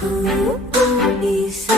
Bisa,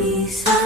bisa.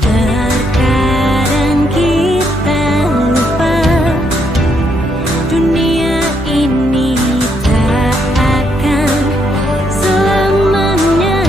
Terkadang kita lupa dunia ini tak akan selamanya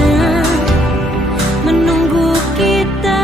menunggu kita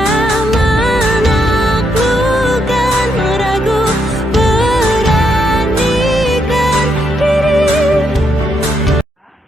menaklukkan ragu, beranikan diri.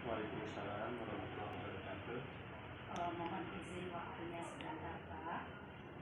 Waalaikumsalam warahmatullahi wabarakatuh. Mohon izin waktunya sebentar Pak.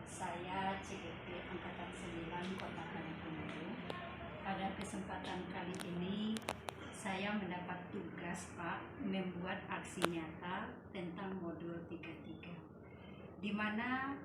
Saya CDP Angkatan 9 Kota Banyuwangi. Pada kesempatan kali ini saya mendapat tugas Pak membuat aksi nyata tentang modul 33. Di mana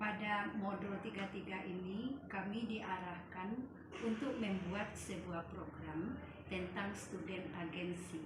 pada modul 33 ini kami diarahkan untuk membuat sebuah program tentang student agency,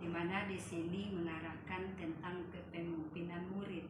di mana di sini mengarahkan tentang kepemimpinan murid.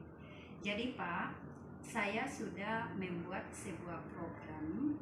Jadi Pak, saya sudah membuat sebuah program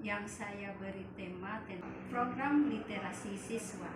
yang saya beri tema tentang program literasi siswa.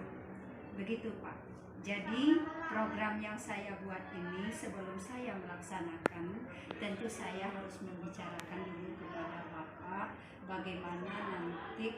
Begitu Pak. Jadi program yang saya buat ini sebelum saya melaksanakan, tentu saya harus membicarakan dulu kepada Bapak bagaimana nanti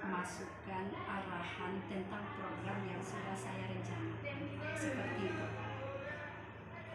masukan arahan tentang program yang sudah saya rencanakan. Seperti itu.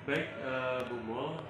Baik, Bu Mol,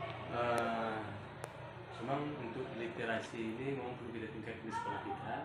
memang untuk literasi ini memang perlu kita tingkatkan di sekolah kita.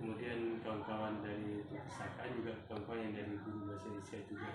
Kemudian kawan-kawan dari Pusaka juga kawan-kawan yang dari guru bahasa Indonesia juga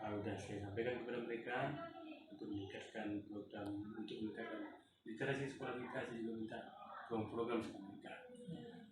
sudah saya sampaikan kepada mereka untuk meningkatkan program, untuk meningkatkan literasi sekolah kita. Saya juga minta program sekolah kita.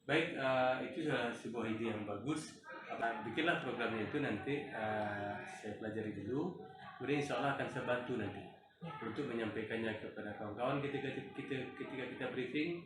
Baik, itu adalah sebuah ide yang bagus. Bikinlah programnya itu nanti saya pelajari dulu. Kemudian insya Allah akan saya bantu nanti untuk menyampaikannya kepada kawan-kawan ketika kita briefing.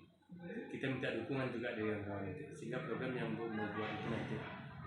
Kita minta dukungan juga dari kawan-kawan itu, sehingga program yang mau buat itu nanti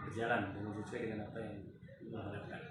berjalan dan sesuai dengan apa yang kita harapkan.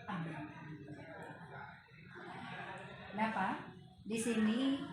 Nah Pak, di sini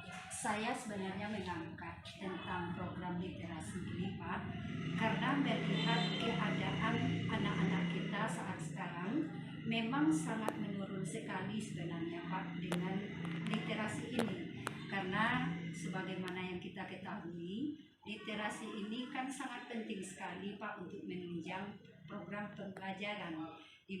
saya sebenarnya mengangkat tentang program literasi ini Pak, karena melihat keadaan anak-anak kita saat sekarang memang sangat menurun sekali sebenarnya Pak dengan literasi ini. Karena sebagaimana yang kita ketahui, literasi ini kan sangat penting sekali Pak untuk menunjang program pembelajaran, di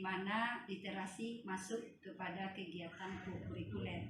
mana literasi masuk kepada kegiatan kurikuler.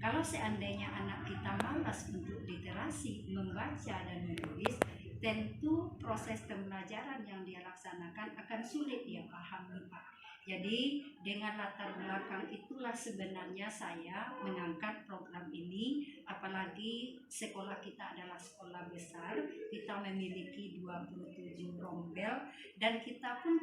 Kalau seandainya anak kita malas untuk literasi, membaca dan menulis, tentu proses pembelajaran yang dia laksanakan akan sulit dia pahami Pak. Jadi dengan latar belakang itulah sebenarnya saya mengangkat program ini, apalagi sekolah kita adalah sekolah besar, kita memiliki 27 rombel, dan kita pun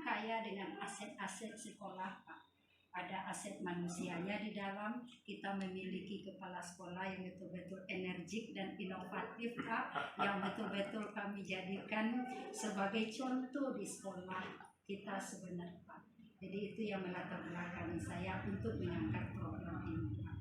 kaya dengan aset-aset sekolah Pak. Ada aset manusianya di dalam, kita memiliki kepala sekolah yang betul-betul energik dan inovatif Pak, yang betul-betul kami jadikan sebagai contoh di sekolah kita sebenarnya Pak. Jadi itu yang melatar belakangi saya untuk mengangkat program ini Pak.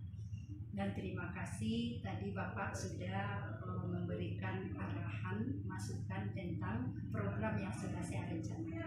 Dan terima kasih tadi Bapak sudah memberikan arahan, masukan tentang program yang sudah saya rencanakan.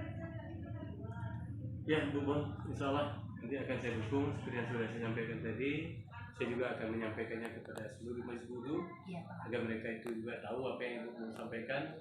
Ya Bu Mol, insya Allah nanti akan saya dukung seperti yang sudah saya sampaikan tadi. Saya juga akan menyampaikannya kepada seluruh majelis guru agar mereka itu juga tahu apa yang Bu Mol sampaikan.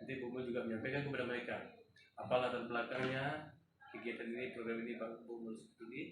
Nanti Bu Mol juga menyampaikan kepada mereka apa latar belakangnya kegiatan ini, program ini Pak Bu Mol seperti ini,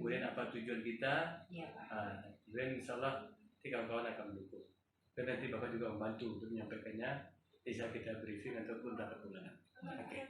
kemudian apa tujuan kita. Kemudian insya Allah kawan-kawan akan mendukung. Dan nanti Bapak juga membantu untuk menyampaikannya bisa kita briefing ataupun rapat bulanan. Oke.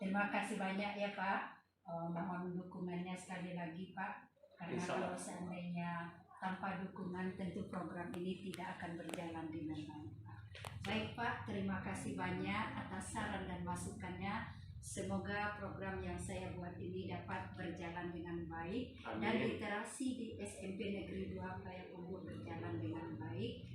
Terima kasih banyak ya Pak. Mohon dukungannya sekali lagi Pak, karena kalau seandainya tanpa dukungan tentu program ini tidak akan berjalan dengan baik Pak. Baik Pak, terima kasih banyak atas saran dan masukannya. Semoga program yang saya buat ini dapat berjalan dengan baik. Amin. Dan literasi di SMP Negeri 2 Payakumbuh berjalan dengan baik,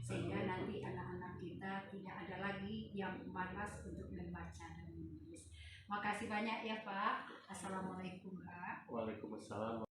sehingga nanti anak-anak kita tidak ada lagi yang malas untuk membaca dan menulis. Makasih banyak ya Pak. Assalamualaikum Pak. Waalaikumsalam.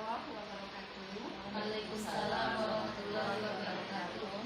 warahmatullahi wabarakatuh. Waalaikumsalam warahmatullahi wabarakatuh.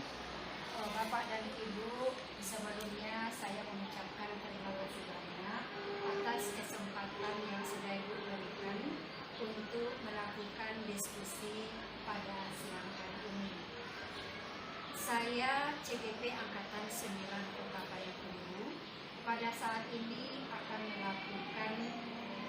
Bapak dan Ibu, sebelumnya saya mengucapkan terima kasih banyak atas kesempatan yang sudah Ibu berikan untuk melakukan diskusi pada siang hari ini. Saya CGP Angkatan 9 Kota Payakumbuh pada saat ini akan melakukan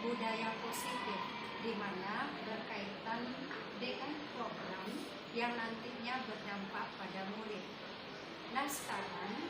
budaya positif di mana berkaitan dengan program yang nantinya berdampak pada murid. Nah sekarang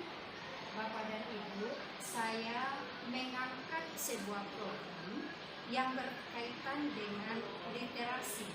Bapak dan Ibu, saya mengangkat sebuah program yang berkaitan dengan literasi,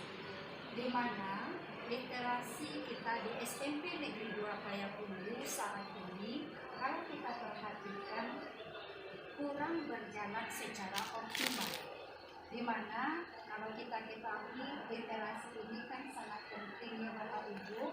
di mana literasi kita di SMP Negeri 2 Payakumbuh saat ini kalau kita perhatikan kurang berjalan secara optimal, di mana kalau kita ketahui literasi ini kan sangat penting ya Bapak Ibu.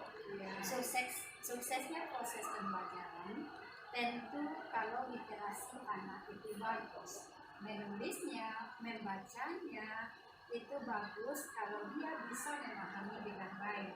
Suksesnya proses pembelajaran tentu kalau literasi anak itu bagus, menulisnya, membacanya itu bagus kalau dia bisa memahami dengan baik.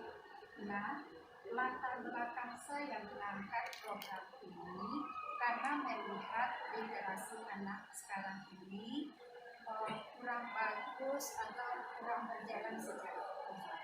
Nah, latar belakang saya mengangkat program ini karena melihat literasi anak sekarang ini kurang bagus atau kurang berjalan secara optimal.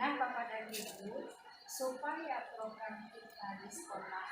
Nah, Bapak dan Ibu, supaya program kita di sekolah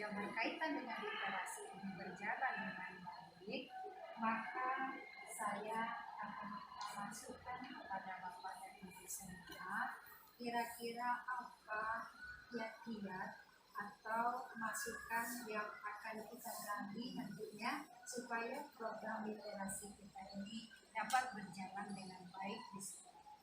yang berkaitan dengan literasi ini berjalan dengan baik, maka saya akan masukkan kepada Bapak dan Ibu semua kira-kira apa kiat-kiat atau masukan yang akan kita bagi tentunya supaya program literasi kita ini dapat berjalan dengan baik di sekolah.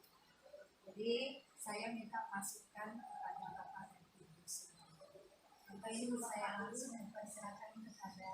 Jadi saya minta masukan kepada Bapak dan Ibu semua. Bapak Ibu, saya langsung mempersilakan kepada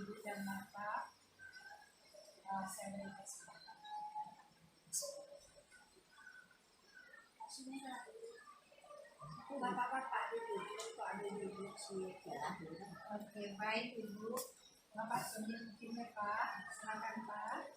Ibu dan Bapak. Saya beri kesempatan. Bapak-bapak duduk, kok ada duduk sih ya. Oke, baik Ibu. Bapak sendiri Pak, silakan Pak.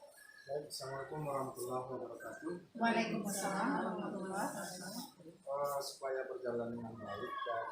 Baik, Assalamualaikum warahmatullahi wabarakatuh. Waalaikumsalam warahmatullahi wabarakatuh. Supaya berjalan dengan baik dan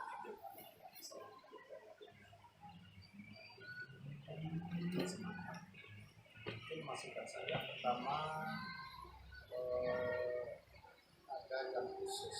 mungkin masukan saya pertama ada yang khusus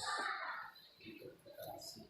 untuk literasi.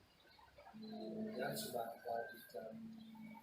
Kemudian sudah ada di jam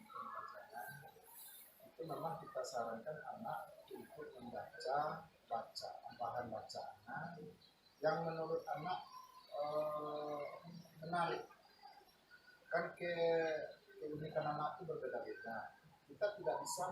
pembelajaran itu memang kita sarankan anak untuk membaca bahan bacaan yang menurut anak menarik. Kan keunikan anak itu berbeda-beda. Kita tidak bisa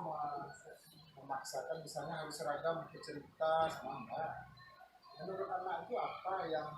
memaksakan misalnya harus seragam buku cerita sama enggak. Menurut anak itu apa yang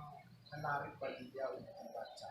menarik bagi dia untuk membaca,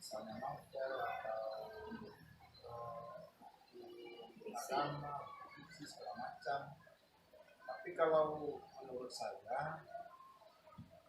misalnya novel atau agama, fiksi segala macam. Tapi kalau menurut saya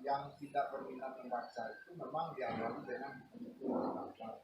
yang tidak berminat membaca itu memang diawali dengan buku gambar.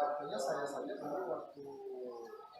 Contohnya saya saja dulu waktu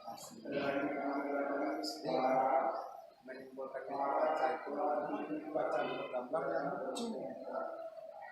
masih SD menimbulkan minat baca itu baca gambar yang lucu,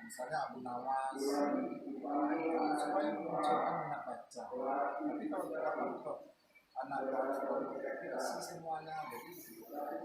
misalnya Abu Nawas, supaya memunculkan minat baca. Tapi kalau kita untuk anak harus berkomunikasi semuanya, jadi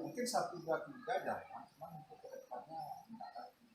mungkin 1, 2, 3 jangan, cuma untuk kedepannya enggak lagi.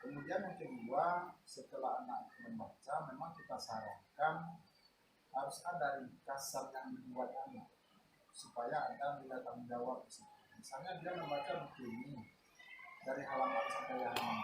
Kemudian yang kedua, setelah anak membaca, memang kita sarankan harus ada ringkasan yang dibuat anak supaya ada nilai tanggung jawab di situ. Misalnya dia membaca buku ini dari halaman sampai halaman,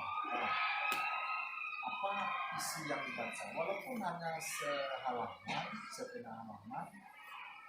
apa isi yang dibaca, walaupun hanya sehalaman, setengah halaman,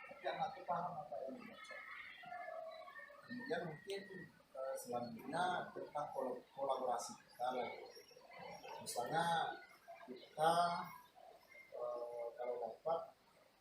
tapi anak itu paham apa yang dibaca. Kemudian mungkin selanjutnya tentang kolaborasi kita lagi. Misalnya kita kalau dapat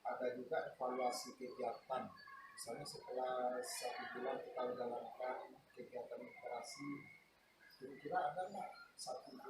ada juga evaluasi kegiatan. Misalnya setelah 1 bulan kita menjalankan kegiatan literasi, kira-kira ada nggak 1-2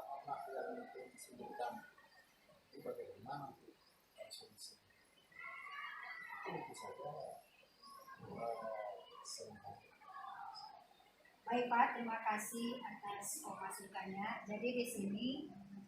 anak yang mungkin disebutkan itu bagaimana solusinya? Itu saja. Semoga Baik Pak, terima kasih atas masukannya. Jadi di sini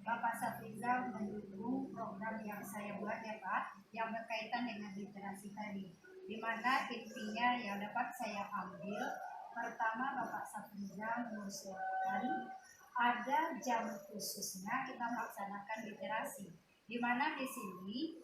Bapak Safrizal mendukung program yang saya buat ya Pak, yang berkaitan dengan literasi tadi. Di mana intinya yang dapat saya ambil, pertama Bapak Safrizal mengusulkan ada jam khususnya kita melaksanakan literasi. Di mana di sini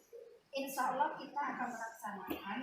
insya Allah kita akan melaksanakan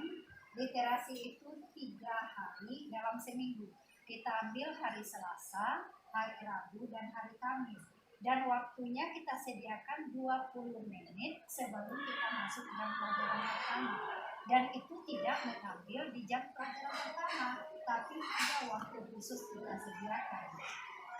literasi itu 3 hari dalam seminggu. Kita ambil hari Selasa, hari Rabu, dan hari Kamis. Dan waktunya kita sediakan 20 menit sebelum kita masuk jam pelajaran pertama. Dan itu tidak mengambil di jam pelajaran pertama, tapi ada waktu khusus kita sediakan.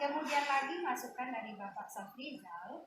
Kemudian lagi masukan dari Bapak Safrizal,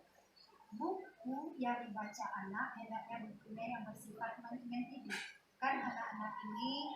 buku yang dibaca anak hendaknya bukunya yang bersifat mendidik. Kan anak-anak ini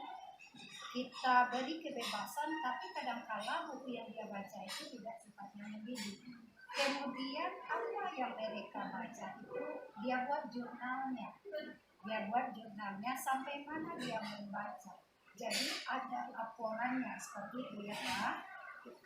kita beri kebebasan, tapi kadangkala buku yang dia baca itu tidak sifatnya mendidik. Kemudian apa yang mereka baca itu dia buat jurnalnya, sampai mana dia membaca. Jadi ada laporannya seperti itu ya Pak.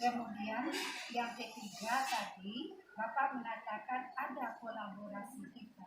Kemudian yang ketiga tadi Bapak mengatakan ada kolaborasi kita,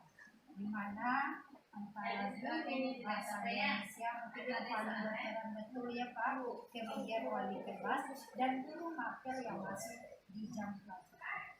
di mana antara guru bahasa Indonesia mungkin yang paling berperan betul ya Pak, kemudian wali kelas dan guru mapel yang masuk di jam pelajaran.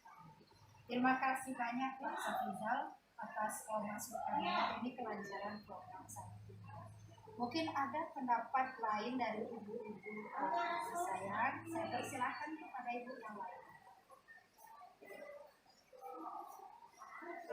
Terima kasih banyak Pak Safrizal atas masukannya. Ini kelancaran program saya. Mungkin ada pendapat lain dari ibu-ibu saya persilahkan kepada ibu yang lain.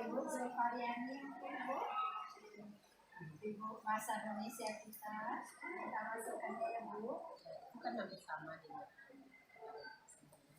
Ibu Zulfariani mungkin Bu, Ibu bahasa Indonesia kita masukannya ya Bu. Bukan hampir sama dengan.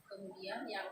Kemudian yang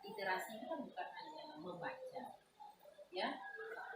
literasi itu kan bukan hanya membaca, ya,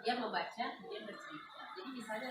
dia membaca, dia bercerita. Jadi misalnya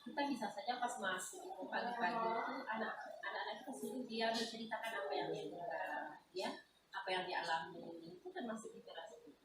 kita bisa saja pas masuk pagi-pagi itu anak-anak itu suruh dia menceritakan apa yang dia dengar, ya, apa yang dia alami, itu kan masih literasi,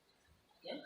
ya.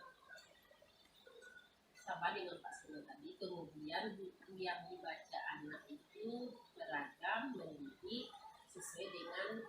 Sama dengan Pak Seno tadi. Kemudian buku yang dibaca anak itu beragam, mendidik sesuai dengan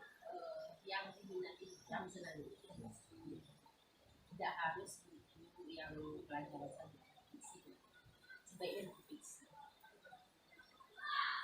yang diminati jam selanjutnya. Tidak harus buku yang pelajaran saja. Sebaiknya buku fiksi.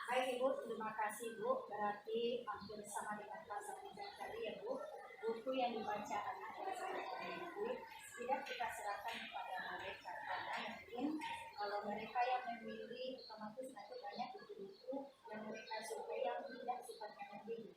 Baik Ibu, terima kasih Bu. Berarti hampir sama dengan Pak Safrizal tadi ya Bu. Buku yang dibaca anak Ibu tidak kita serahkan kepada mereka, karena mungkin kalau mereka yang memilih otomatis nanti banyak buku-buku yang mereka suka yang tidak sifatnya memilih.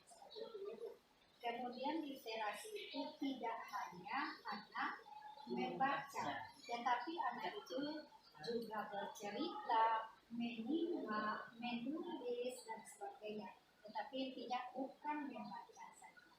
Kemudian literasi itu tidak hanya anak membaca, tetapi anak itu juga bercerita, menyimak, menulis dan sebagainya. Tetapi intinya bukan membaca saja.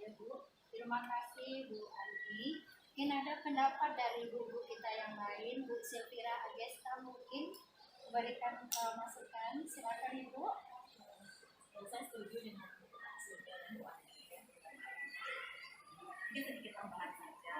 Ya Bu, terima kasih Bu Andi. Mungkin ada pendapat dari bu-bu kita yang lain, Bu Silvira Agesta mungkin memberikan masukan. Silakan Ibu. Saya setuju dengan Silvira dan Bu Andi. Mungkin sedikit tambahan saja,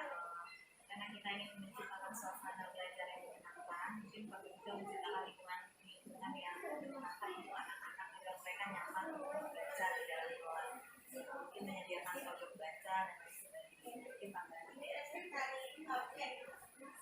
karena kita ingin menciptakan suasana belajar yang menyenangkan, mungkin bagi kita menciptakan lingkungan yang menyenangkan untuk anak-anak agar mereka nyaman untuk belajar di dalam kelas. Mungkin menyediakan produk baca dan sebagainya. Mungkin tambahan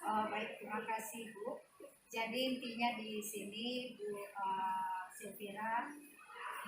Baik, terima kasih Bu. Jadi intinya di sini Bu Silvira,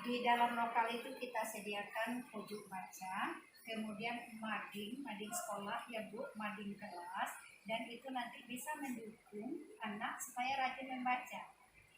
di dalam lokal itu kita sediakan pojok baca, kemudian mading sekolah ya Bu, mading kelas, dan itu nanti bisa mendukung anak supaya rajin membaca.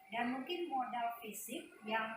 Dan mungkin modal fisik yang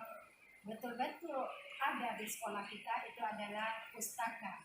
betul-betul ada di sekolah kita itu adalah pustaka.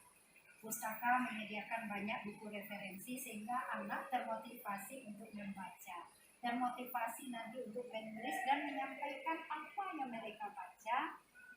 Pustaka menyediakan banyak buku referensi sehingga anak termotivasi untuk membaca, termotivasi nanti untuk menulis dan menyampaikan apa yang mereka baca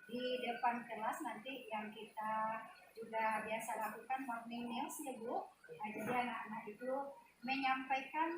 di depan kelas nanti, yang kita juga biasa lakukan morning news ya Bu. Nah, jadi anak-anak itu menyampaikan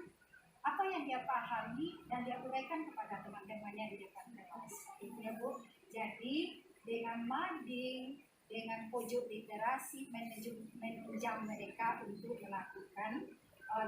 apa yang dia pahami dan dia uraikan kepada teman-temannya di depan kelas. Itu ya Bu. Jadi dengan mading, dengan pojok literasi menunjang mereka untuk melakukan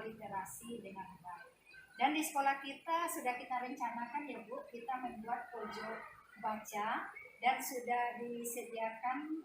literasi dengan baik. Dan di sekolah kita sudah kita rencanakan ya Bu, kita membuat pojok baca dan sudah disediakan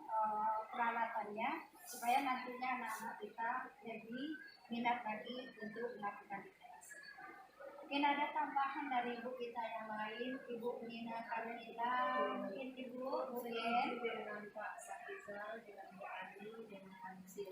peralatannya supaya nantinya anak-anak kita lebih minat lagi untuk melakukan literasi. Mungkin ada tambahan dari ibu kita yang lain, Ibu Nina Karolina, mungkin Ibu Nurien. Dengan Pak Safrizal, dengan Bu Ani, dengan Sil,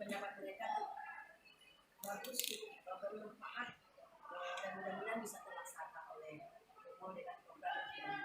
pendapat mereka tuh bagus, bermanfaat, dan mudah-mudahan bisa terlaksana oleh dengan program yang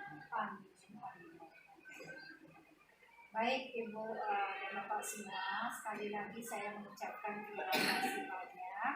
Baik Ibu dan Bapak semua, sekali lagi saya mengucapkan terima kasih banyak.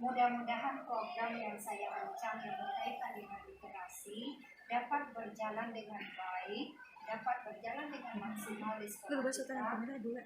Mudah-mudahan program yang saya rancang yang berkaitan dengan literasi dapat berjalan dengan baik, dapat berjalan dengan maksimal di sekolah kita,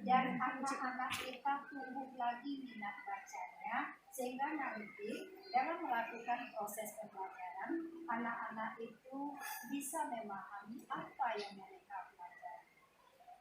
dan anak-anak kita tumbuh lagi minat bacanya, sehingga nanti dalam melakukan proses pembelajaran, anak-anak itu bisa memahami apa yang mereka pelajari.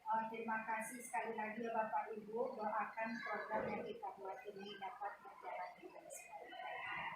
Terima kasih sekali lagi ya Bapak Ibu, doakan program yang kita buat ini dapat berjalan dengan sebaik-baiknya.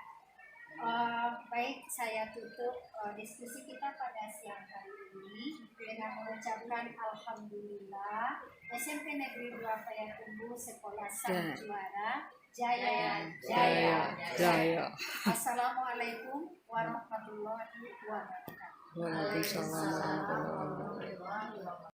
Baik, saya tutup diskusi kita pada siang hari ini dengan mengucapkan Alhamdulillah SMP Negeri 2 Payakumbuh Sekolah Sang Juara Jaya Jaya Jaya. Assalamualaikum warahmatullahi wabarakatuh. Waalaikumsalam warahmatullahi wabarakatuh.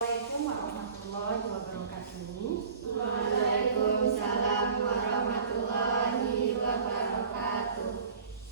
Assalamualaikum warahmatullahi wabarakatuh. Waalaikumsalam warahmatullahi wabarakatuh.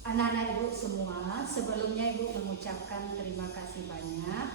Anak-anak Ibu semua, sebelumnya Ibu mengucapkan terima kasih banyak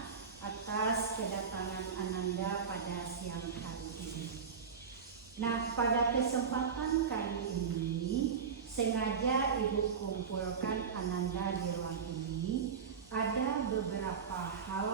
atas kedatangan Ananda pada siang hari ini. Nah, pada kesempatan kali ini sengaja Ibu kumpulkan Ananda di ruang ini. Ada beberapa hal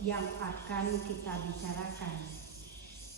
yang akan kita bicarakan,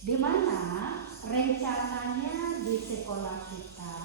di mana rencananya di sekolah kita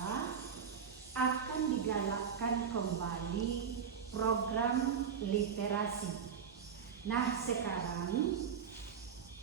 akan digalakkan kembali program literasi. Nah, sekarang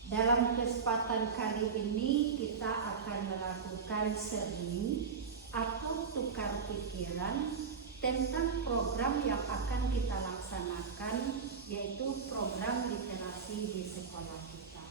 dalam kesempatan kali ini kita akan melakukan sering atau tukar pikiran tentang program yang akan kita laksanakan, yaitu program literasi di sekolah kita.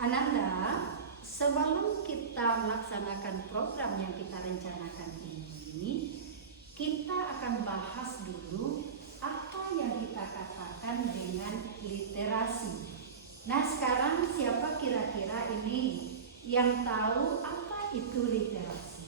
Ananda, sebelum kita melaksanakan program yang kita rencanakan ini, kita akan bahas dulu apa yang kita katakan dengan literasi. Nah, sekarang siapa kira-kira ini yang tahu apa itu literasi?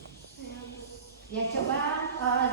Ya, coba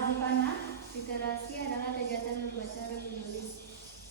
Zivana. Literasi adalah kegiatan membaca dan menulis.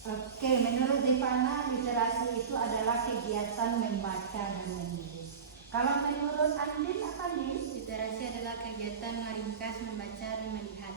Oke, menurut Zivana literasi itu adalah kegiatan membaca dan menulis. Kalau menurut Andin apa nih? Literasi adalah kegiatan meringkas, membaca dan melihat.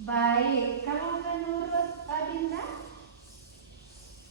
Baik, kalau menurut Dinda?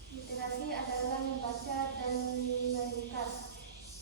Literasi adalah membaca dan meringkas.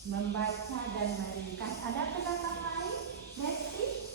Membaca dan meringkas. Ada pendapat lain? Messi?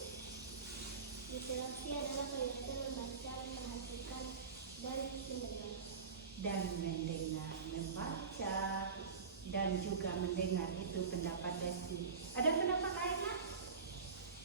Literasi adalah kegiatan membaca, memperhatikan, dan mendengar. Dan mendengar, membaca dan juga mendengar, itu pendapat Desti. Ada pendapat lain, Nak?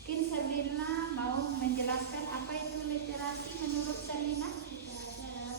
Mungkin Selina mau menjelaskan apa itu literasi menurut Selina? Literasi adalah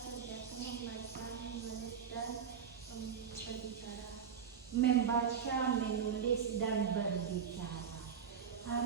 membaca, menulis, dan berbicara.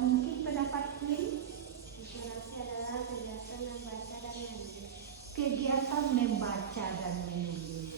Mungkin pendapat Queen? Literasi adalah kegiatan membaca dan menulis. Kegiatan membaca dan menulis.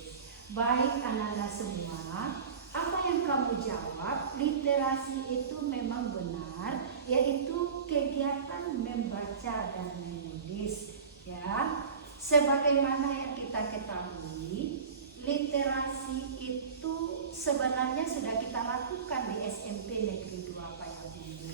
Baik anak-anak semua, apa yang kamu jawab, literasi itu memang benar, yaitu kegiatan membaca dan menulis. Ya, sebagaimana yang kita ketahui, literasi itu sebenarnya sudah kita lakukan di SMP Negeri 2 Payahundu.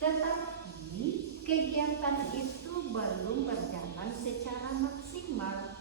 Tetapi kegiatan itu belum berjalan secara maksimal.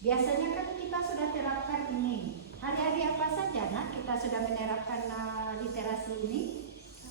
Biasanya kan kita sudah terapkan ini. Hari-hari apa saja nak kita sudah menerapkan literasi ini?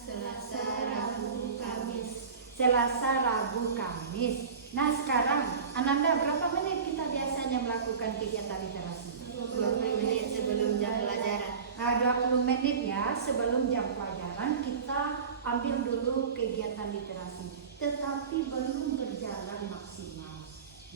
Selasa, Rabu, Kamis. Selasa, Rabu, Kamis. Nah sekarang Ananda berapa menit kita biasanya melakukan kegiatan literasi? 20 menit sebelum jam pelajaran. 20 menit ya sebelum jam pelajaran kita ambil dulu kegiatan literasi. Tetapi belum berjalan maksimal.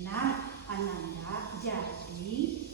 Nah Ananda, jadi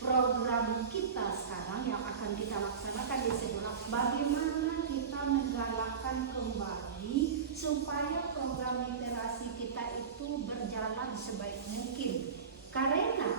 program kita sekarang yang akan kita laksanakan di sekolah, bagaimana kita menggalakkan kembali supaya program literasi kita itu berjalan sebaik mungkin. Karena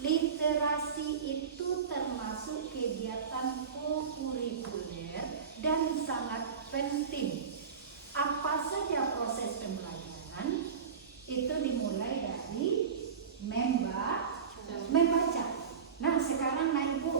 literasi itu termasuk kegiatan kurikuler dan sangat penting. Apa saja proses pembelajaran itu dimulai dari membaca. Nah sekarang Ibu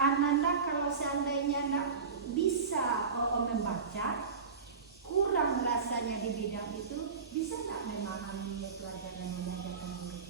Ananda kalau seandainya tidak bisa membaca, kurang rasanya di bidang itu, bisa tidak memahami pelajaran yang diajarkan guru?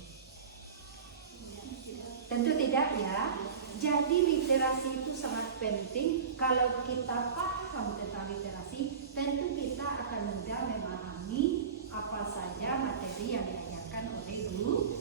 Tentu tidak ya. Jadi literasi itu sangat penting. Kalau kita paham tentang literasi, tentu kita akan mudah memahami apa saja materi yang diajarkan oleh guru.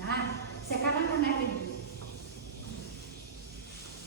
Nah, sekarang anak ibu,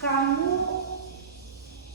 kamu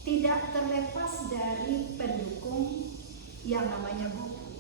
tidak terlepas dari pendukung yang namanya buku.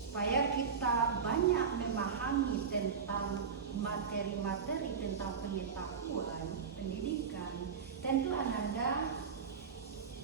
Supaya kita banyak memahami tentang materi-materi tentang pengetahuan, pendidikan, tentu Ananda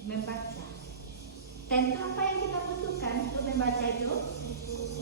membaca. Tentu apa yang kita butuhkan untuk membaca itu?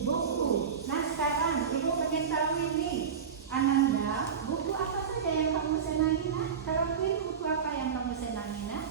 Buku. Nah sekarang ibu pengen tahu ini, Ananda, buku apa saja yang kamu senangi nak? Kalau buku apa yang kamu senangi nak?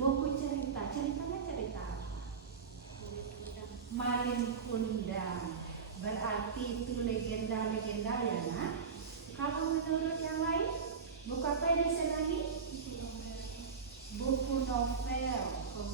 Buku cerita. Ceritanya cerita apa? Malin Kundang. Berarti itu legenda-legenda ya nak? Kalau menurut yang lain, buku apa yang disenangi? Buku novel.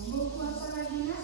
Buku apa lagi nak?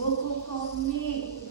Buku komik.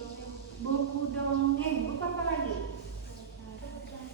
Buku dongeng. Buku apa lagi?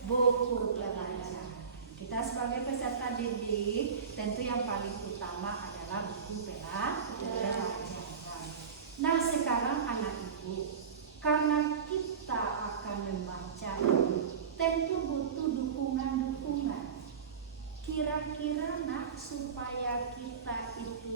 Buku pelajaran. Kita sebagai peserta didik tentu yang paling utama adalah buku pelajaran. Nah sekarang anak ibu, karena kita akan membaca tentu butuh dukungan-dukungan. Kira-kira nak supaya kita itu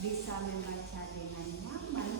bisa membaca dengan nyaman,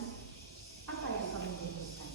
apa yang kamu butuhkan?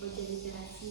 Pojok literasi.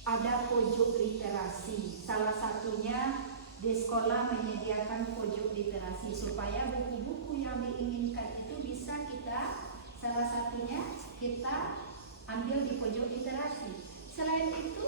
Ada pojok literasi. Salah satunya di sekolah menyediakan pojok literasi supaya buku-buku yang diinginkan itu bisa kita, salah satunya kita ambil di pojok literasi. Selain itu,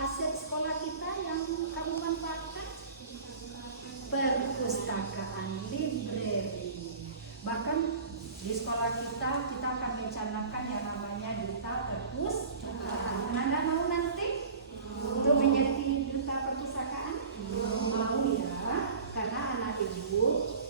aset sekolah kita yang kamu manfaatkan, perpustakaan, library. Bahkan di sekolah kita akan mencanangkan yang namanya duta perpustakaan. Anda mau nanti untuk menjadi duta perpustakaan? Mau ya, karena anak ibu,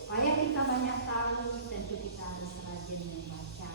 supaya kita banyak tahu, tentu kita harus rajin membaca.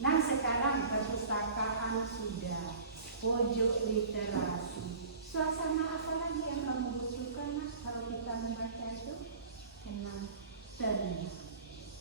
Nah sekarang perpustakaan sudah, pojok literasi. Suasana apa lagi yang kamu butuhkan kalau kita membaca itu? Tenang.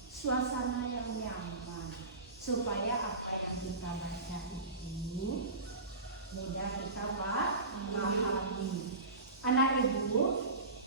Suasana yang nyaman supaya apa yang kita baca itu mudah kita pahami. Anak ibu,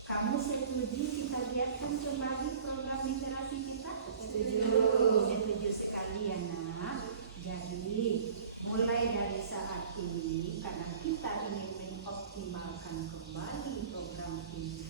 kamu setuju kita lihatkan kembali program literasi kita? Setuju sekali ya nak. Jadi mulai dari saat ini karena kita ingin mengoptimalkan kembali program ini,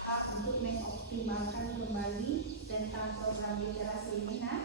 berusaha untuk mengoptimalkan kembali tentang program literasi ini, nah?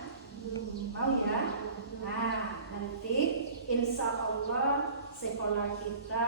Mau ya? Nah, nanti insya Allah sekolah kita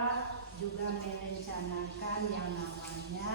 juga merencanakan yang namanya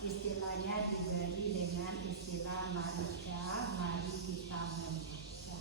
istilahnya diberi dengan istilah marika, mari kita membaca.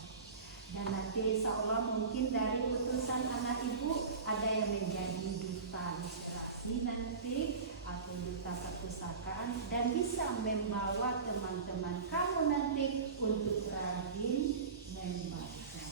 Dan nanti insya Allah mungkin dari utusan anak ibu ada yang menjadi duta literasi nanti atau duta perpustakaan dan bisa membawa teman-teman kamu nanti untuk rajin membaca,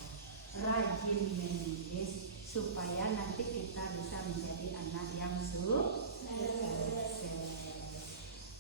rajin menulis supaya nanti kita bisa menjadi anak yang sukses.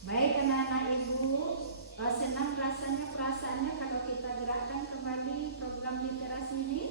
Baik anak-anak ibu, senang rasanya perasaannya kalau kita gerakkan kembali program literasi ini?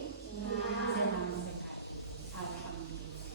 Senang sekali. Alhamdulillah.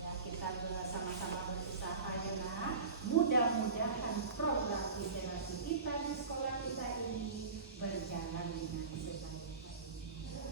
Ya, kita sama-sama berusaha ya nak. Mudah-mudahan program literasi kita di sekolah kita ini berjalan dengan sebaik-baiknya.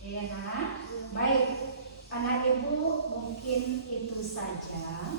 Ya nak. Baik, anak ibu mungkin itu saja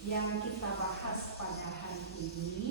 yang kita bahas pada hari ini.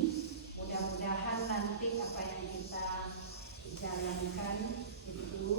Mudah-mudahan nanti apa yang kita jalankan itu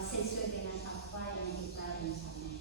sesuai dengan apa yang kita rencanakan.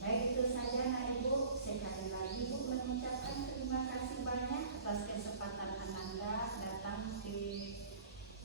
Baik, itu saja anak ibu. Sekali lagi ibu mengucapkan terima kasih banyak atas kesempatan Ananda datang ke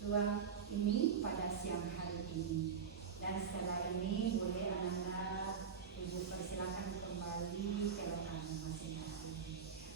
ruang ini pada siang hari ini. Dan setelah ini boleh Ananda ibu persilakan kembali ke lokasi masing-masing.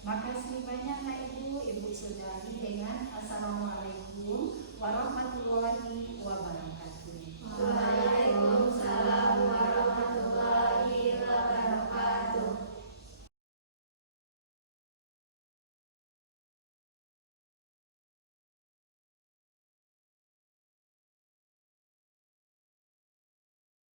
Makasih banyak Nak Ibu, Ibu sudahi dengan Assalamualaikum warahmatullahi wabarakatuh.